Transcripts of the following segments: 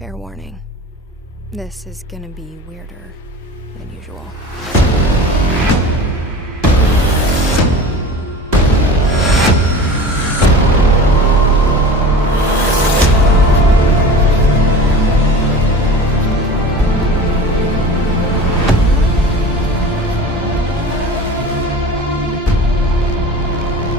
Fair warning. This is gonna be weirder than usual.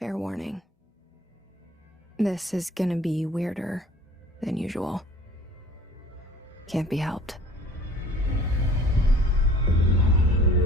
Fair warning. This is gonna be weirder than usual. Can't be helped.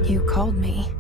You called me.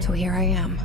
So here I am.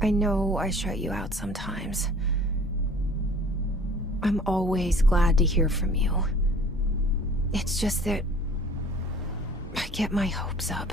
I know I shut you out sometimes. I'm always glad to hear from you. It's just that I get my hopes up.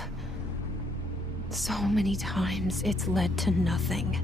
So many times it's led to nothing.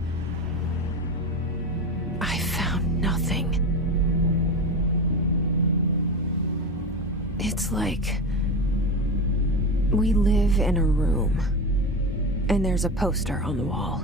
I found nothing. It's like we live in a room, and there's a poster on the wall.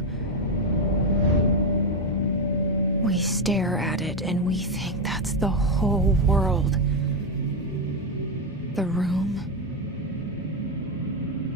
We stare at it and we think that's the whole world. The room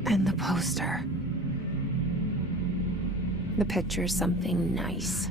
and the poster. The picture's something nice.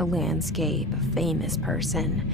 A landscape, a famous person.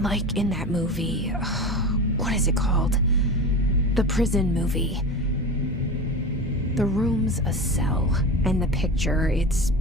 Like in that movie, what is it called? The prison movie. The room's a cell, and the picture, it's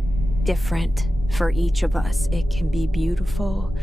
different for each of us. It can be beautiful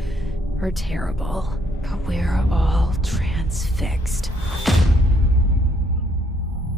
or terrible, but we're all transfixed.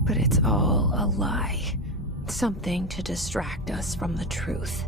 But it's all a lie. Something to distract us from the truth.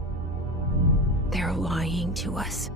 They're lying to us.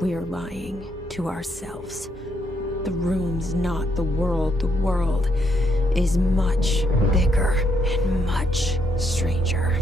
We're lying to ourselves. The room's not the world. The world is much bigger and much stranger.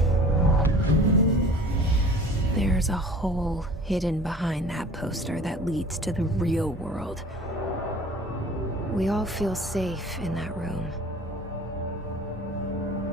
There's a hole hidden behind that poster that leads to the real world. We all feel safe in that room.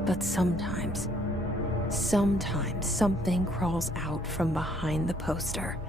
But sometimes something crawls out from behind the poster.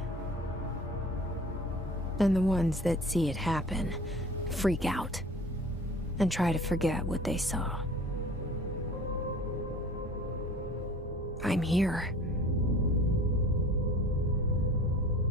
And the ones that see it happen freak out and try to forget what they saw. I'm here.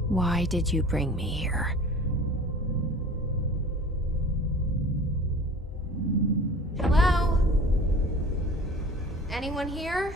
Why did you bring me here? Hello? Anyone here?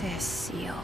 This seal.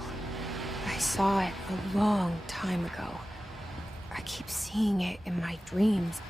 I saw it a long time ago. I keep seeing it in my dreams.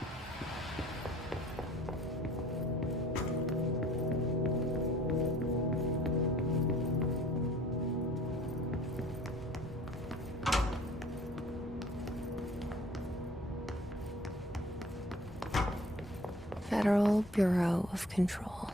Federal Bureau of Control.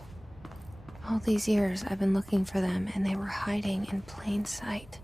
All these years I've been looking for them, and they were hiding in plain sight.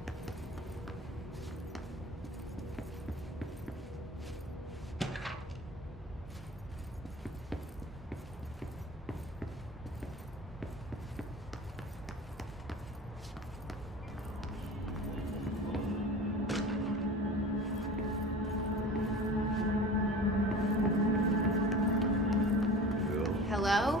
Hello?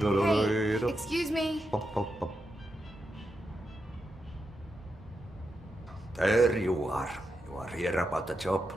Hey, excuse me. There you are. You are here about the job.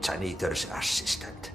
Janitor's assistant.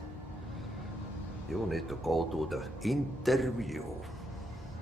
You need to go to the interview.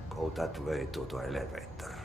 Go that way to the elevator.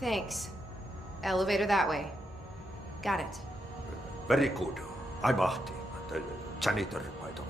Thanks. Elevator that way. Got it. Very good. I'm Ahti, the janitor, by the way.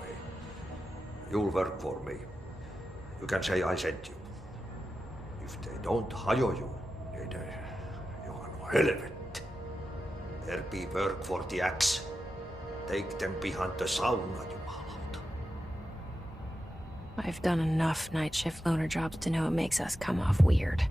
You'll work for me. You can say I sent you. If they don't hire you, then you are no helvet. There be work for the axe. Take them behind the sauna, jumalauta. I've done enough night shift loner jobs to know it makes us come off weird.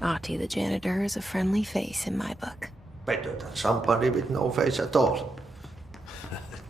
Ahti the janitor is a friendly face in my book. Better than somebody with no face at all.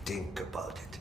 Think about it.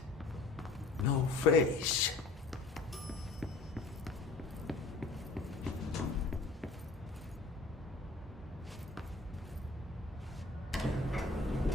No face.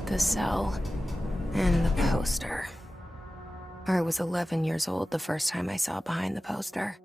The cell and the poster. I was 11 years old the first time I saw behind the poster.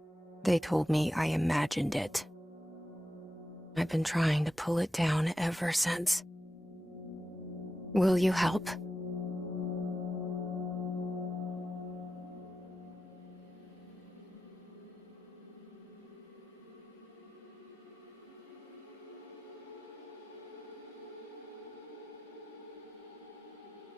They told me I imagined it. I've been trying to pull it down ever since. Will you help?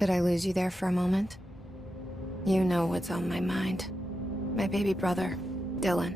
Did I lose you there for a moment? You know what's on my mind. My baby brother, Dylan.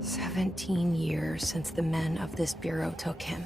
17 years since the men of this bureau took him.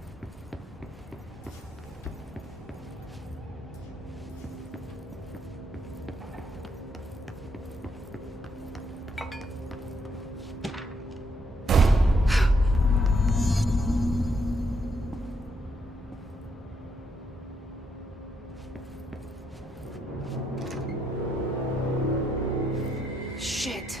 Shit.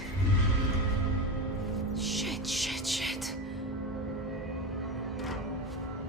Shit.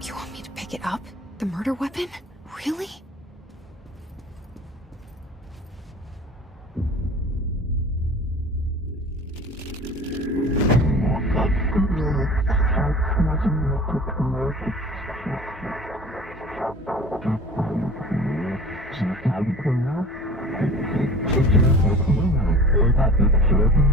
You want me to pick it up? The murder weapon? Really?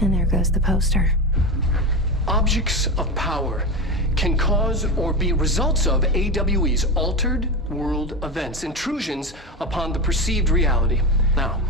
And there goes the poster. Objects of power can cause or be results of AWE's altered world events, intrusions upon the perceived reality. Now,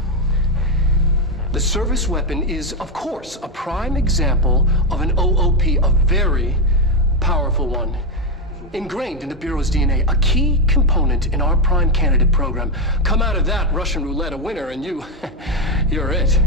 the service weapon is, of course, a prime example of an OOP, a very powerful one. ingrained in the Bureau's DNA, a key component in our prime candidate program. Come out of that Russian roulette a winner, and you're it.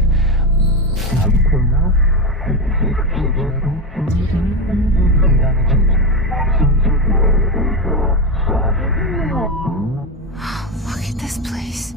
Look at this place.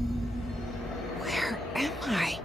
Where am I?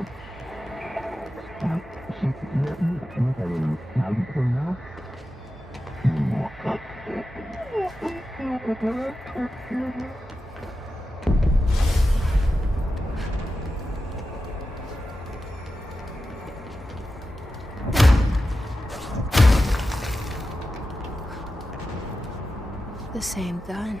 The same gun.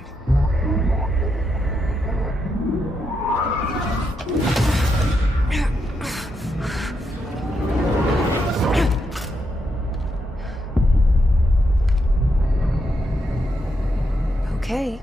Okay,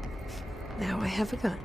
now I have a gun.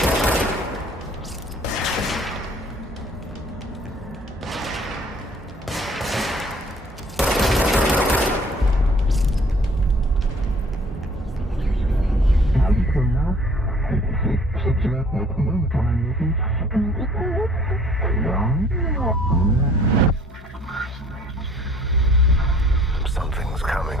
Something's coming.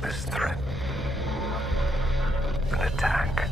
This threat. An attack.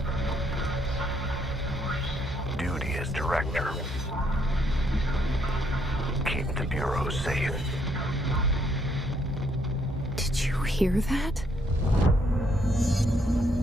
Duty as director. Keep the Bureau safe. Did you hear that?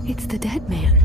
It's the dead man.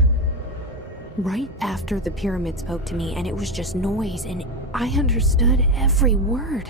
Right after the pyramid spoke to me, and it was just noise, and I understood every word.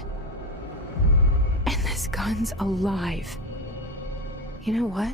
And this gun's alive. You know what?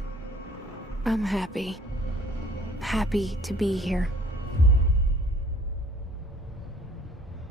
I'm happy. Happy to be here.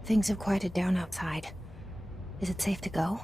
Things have quieted down outside. Is it safe to go?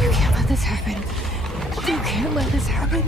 You can't let this happen. You can't let this happen.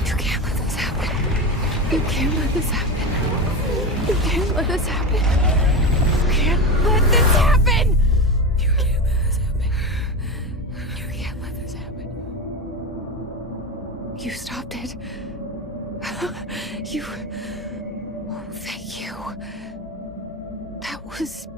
You can't let this happen. You can't let this happen. You can't let this happen. You can't let this happen. You can't let this happen. You can't let this happen. You stopped it. You... Oh, thank you. That was...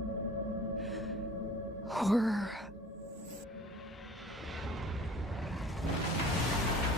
horror.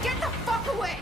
Get the fuck away!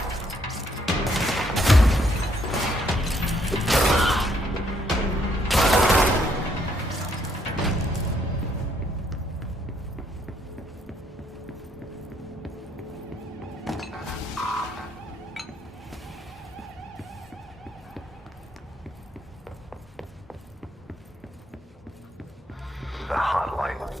The hotline.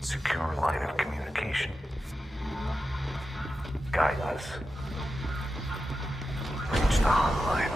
Secure line of communication. Guide us. Reach the hotline.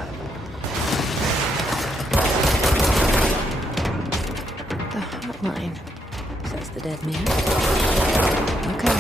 The hotline, says the dead man. Okay.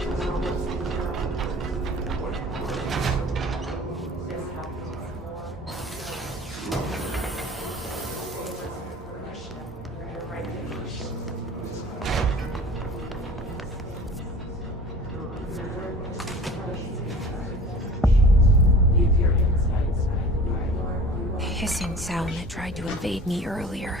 hissing sound that tried to invade me earlier.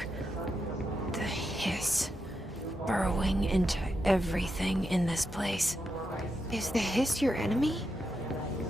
The hiss. Burrowing into everything in this place. Is the hiss your enemy?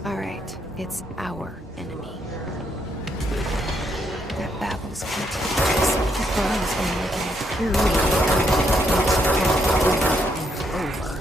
Alright, it's our enemy. That babble's contagious. It burns in like an infuriating over and over.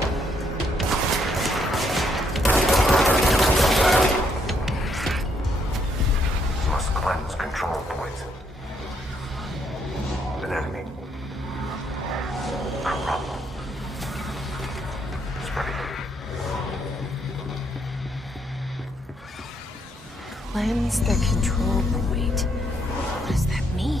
Cleanse the control point. What does that mean?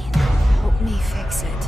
Help me fix it.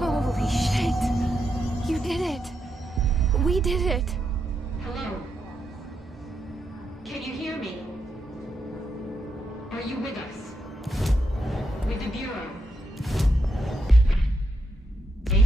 Holy shit! You did it! We did it! Hello? Can you hear me? Are you with us? With the Bureau? Eh?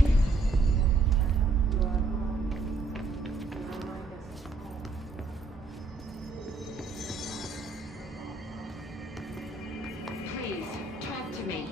Please, talk to me.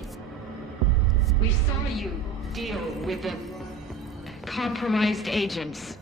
We saw you deal with the compromised agents.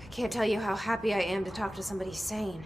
I can't tell you how happy I am to talk to somebody sane.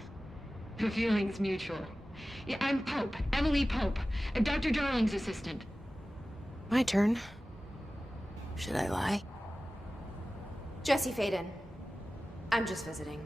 The feeling's mutual. Yeah, I'm Pope, Emily Pope, Dr. Darling's assistant. My turn. Should I lie? Jesse Faden. I'm just visiting.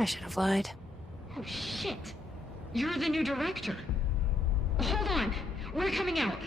I should have lied. Oh, shit. You're the new director. Hold on. We're coming out.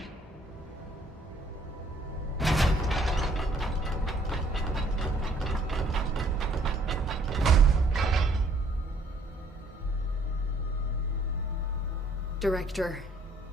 Director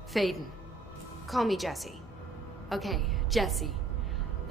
Faden. Call me Jesse. Okay, Jesse.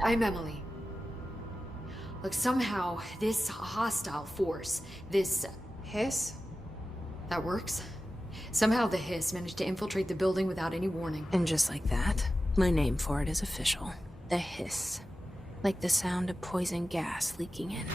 I'm Emily. Look, somehow this hostile force, this... Hiss? that works? Somehow the hiss managed to infiltrate the building without any warning. And just like that, my name for it is official. The hiss. Like the sound of poison gas leaking in.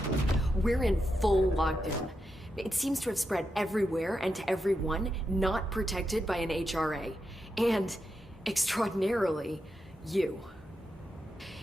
We're in full lockdown. It seems to have spread everywhere and to everyone not protected by an HRA. And, extraordinarily, you.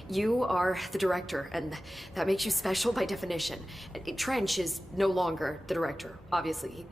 You are the director, and that makes you special by definition. Trench is no longer the director, obviously.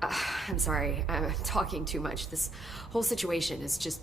I'm sorry, I'm talking too much. This whole situation is just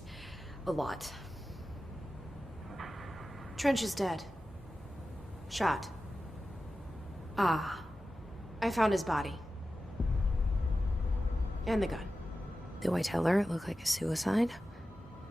a lot. Trench is dead. Shot. Ah. I found his body. And the gun. Do I tell her it looked like a suicide?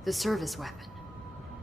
The service weapon.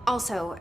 Also,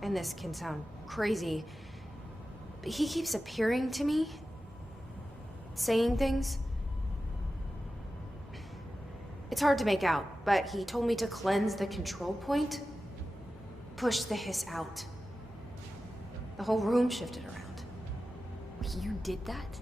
and this can sound crazy, but he keeps appearing to me, saying things. It's hard to make out, but he told me to cleanse the control point, push the hiss out. The whole room shifted around. You did that?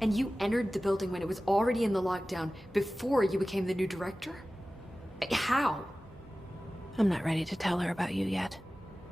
And you entered the building when it was already in the lockdown before you became the new director? How? I'm not ready to tell her about you yet.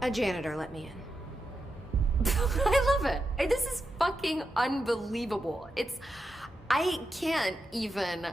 A janitor let me in. I love it. This is fucking unbelievable. I can't even...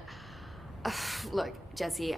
Look, Jesse,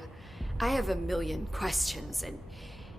I have a million questions, and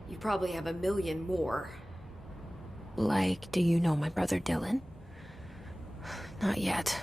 you probably have a million more. Like, do you know my brother Dylan? Not yet.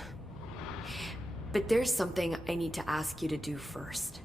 But there's something I need to ask you to do first.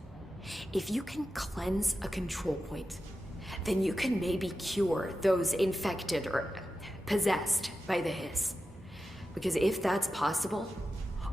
If you can cleanse a control point, then you can maybe cure those infected or possessed by the hiss. Because if that's possible,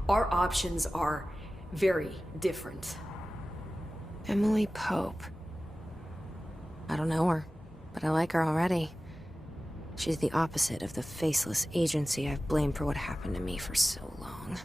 our options are very different. Emily Pope. I don't know her, but I like her already. She's the opposite of the faceless agency I've blamed for what happened to me for so long.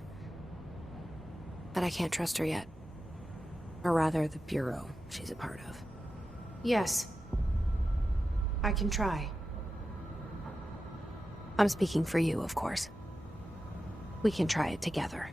But I can't trust her yet. Or rather, the Bureau she's a part of. Yes. I can try. I'm speaking for you, of course. We can try it together.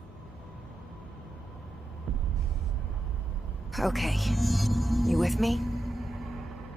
Okay. You with me?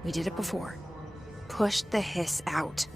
We did it before. Push the hiss out.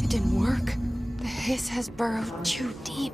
It didn't work. The hiss has burrowed too deep.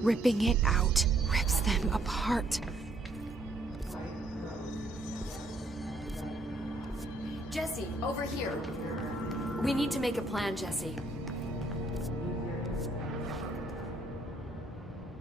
Ripping it out rips them apart. Jesse, over here. We need to make a plan, Jesse.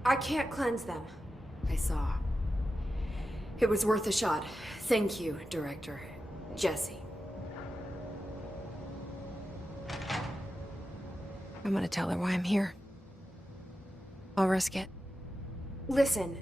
I can't cleanse them. I saw. It was worth a shot. Thank you, Director. Jesse. I'm gonna tell her why I'm here. I'll risk it. Listen.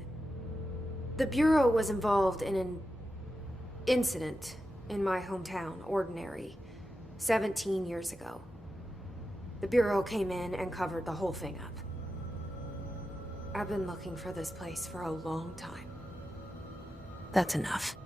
The Bureau was involved in an incident in my hometown, Ordinary, 17 years ago. The Bureau came in and covered the whole thing up. I've been looking for this place for a long time. That's enough.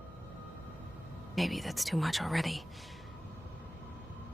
Maybe that's too much already.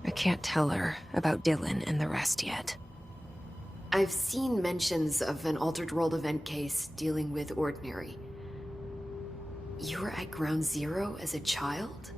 I can't tell her about Dylan and the rest yet. I've seen mentions of an Altered World event case dealing with Ordinary. You were at Ground Zero as a child?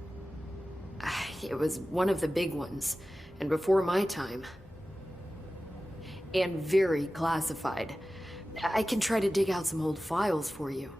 It was one of the big ones, and before my time. And very classified. I can try to dig out some old files for you.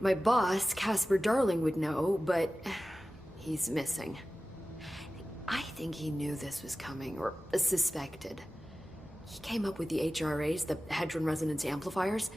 My boss, Casper Darling, would know, but he's missing. I think he knew this was coming, or suspected. He came up with the HRAs, the Hadron Resonance Amplifiers.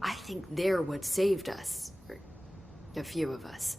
I think they're what saved us. Or a few of us.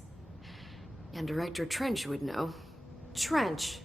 And Director Trench would know. Trench.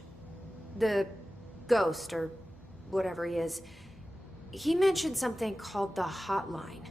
The ghost, or whatever he is. He mentioned something called the Hotline.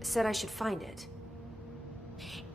Said I should find it.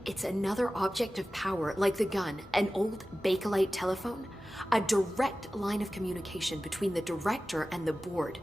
It's another object of power, like the gun, an old Bakelite telephone. A direct line of communication between the director and the board.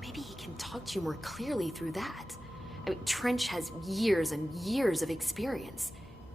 Maybe he can talk to you more clearly through that. I mean, Trench has years and years of experience.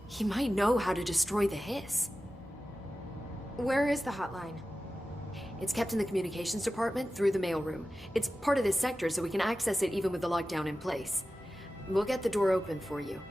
He might know how to destroy the hiss. Where is the hotline? It's kept in the communications department through the mailroom. It's part of this sector, so we can access it even with the lockdown in place. We'll get the door open for you.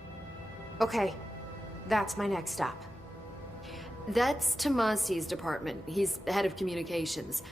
Okay, that's my next stop. That's Tomasi's department. He's head of communications.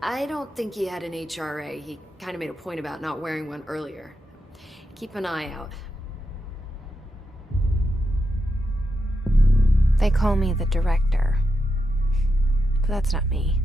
I don't think he had an HRA. He kind of made a point about not wearing one earlier. Keep an eye out. They call me the director. But that's not me.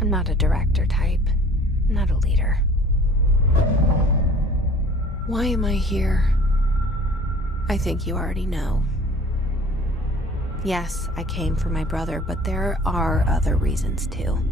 I'm not a director type. I'm not a leader. Why am I here? I think you already know. Yes, I came for my brother, but there are other reasons too.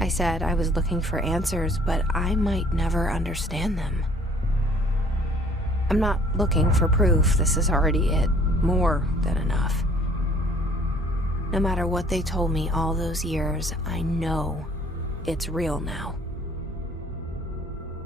I said I was looking for answers, but I might never understand them. I'm not looking for proof. This is already it. More than enough. No matter what they told me all those years, I know it's real now.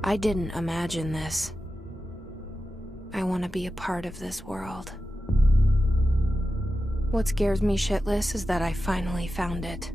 I didn't imagine this. I want to be a part of this world. What scares me shitless is that I finally found it.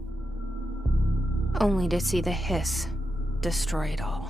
Only to see the hiss destroy it all.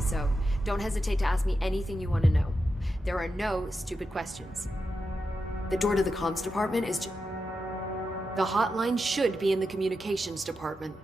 so don't hesitate to ask me anything you want to know. There are no stupid questions. The door to the comms department is the hotline should be in the communications department.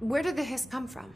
Where did the hiss come from?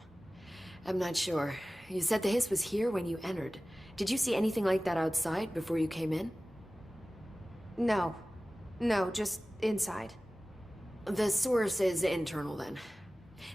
I'm not sure. You said the hiss was here when you entered. Did you see anything like that outside before you came in? No. No, just inside. The source is internal, then.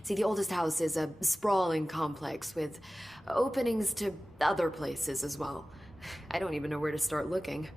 See, the oldest house is a sprawling complex with openings to other places as well. I don't even know where to start looking.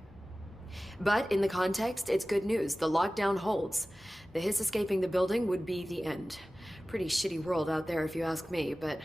But in the context, it's good news. The lockdown holds. The hiss escaping the building would be the end. Pretty shitty world out there if you ask me, but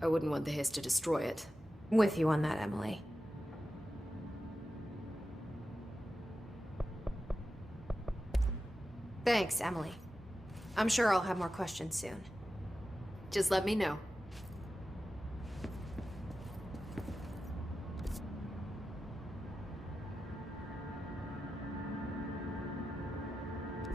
I wouldn't want the hiss to destroy it. With you on that, Emily. Thanks, Emily. I'm sure I'll have more questions soon. Just let me know.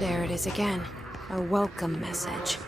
There it is again. A welcome message.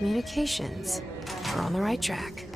communications. We're on the right track.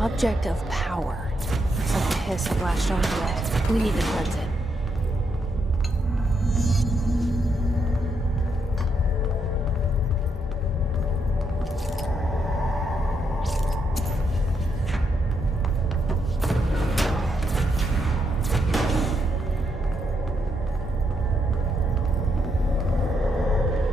Object of power. Looks like the hiss had latched onto it. We need to cleanse it.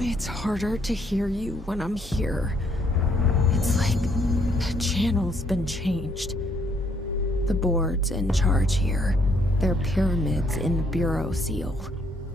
It's harder to hear you when I'm here. It's like the channel's been changed. The board's in charge here. They're pyramids in the Bureau seal.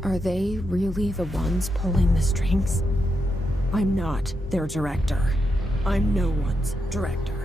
Are they really the ones pulling the strings? I'm not their director. I'm no one's director.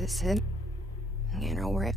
Existed. You know where